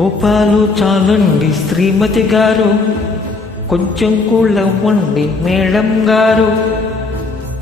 కోపాలు చాలండి శ్రీమతి గారు, కొంచెం కూలవ్వండి మేడం గారు.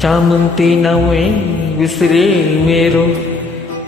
చామంతి నవ్వే విసిరే మీరు,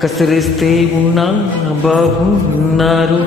కసిరిస్తే ఉన్నా బాగున్నారు.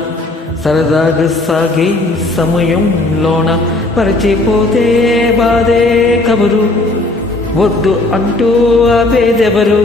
సరదాగా సాగే సమయంలోన పరిచిపోతే బాధే కబరు, వద్దు అంటూ ఆపేదెవరు.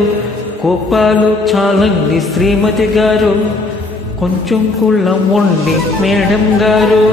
కోపాలు చాలండి శ్రీమతి గారు, కొంచెం కుళ్ళవ్వండి మేడం గారు.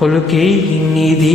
పలుకే నీది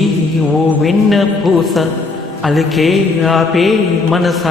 ఓ వెన్న పూస, అలకే ఆపే మనస.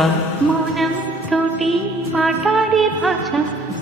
మౌనం తోటి మాట్లాడే భాష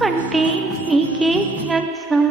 అంటే నీకే అర్థం.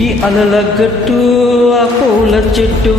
ఈ అలల గట్టు ఆ పూల చెట్టు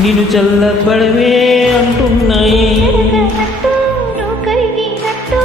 నిన్ను చల్లబడమే అంటున్నాయి. ఎరగనట్టు నువ్వు కరిగినట్టు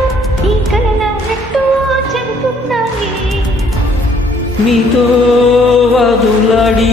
ఈ కలలన్నట్టు చెబుతున్నాయి. నీతో వాదులాడి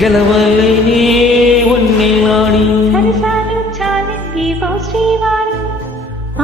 గెలవలేని వన్నెలాడి. సరసాలు చాలింది ఓ శ్రీవారు,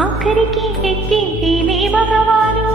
ఆఖరికి ఎక్కింది నీ మగవారు.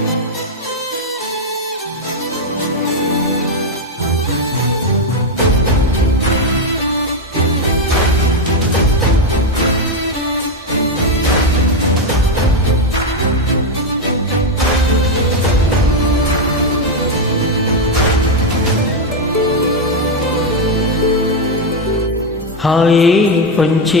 హాయే పంచి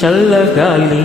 చల్లగాలి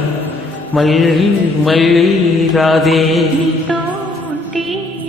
మళ్ళీ మళ్ళీ రాదే. నీతో ఉంటే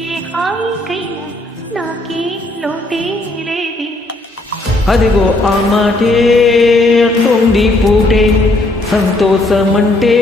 ఏ హాయికైనా నాకే లోటే లేదే. అదిగో ఆ మాటే అంటుంది పూటే, సంతోషమంటే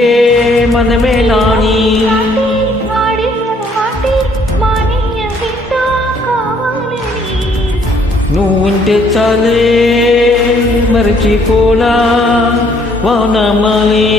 మనమే నాని. నువ్వుంటే చాలే మరచిపోలా వానమాలే.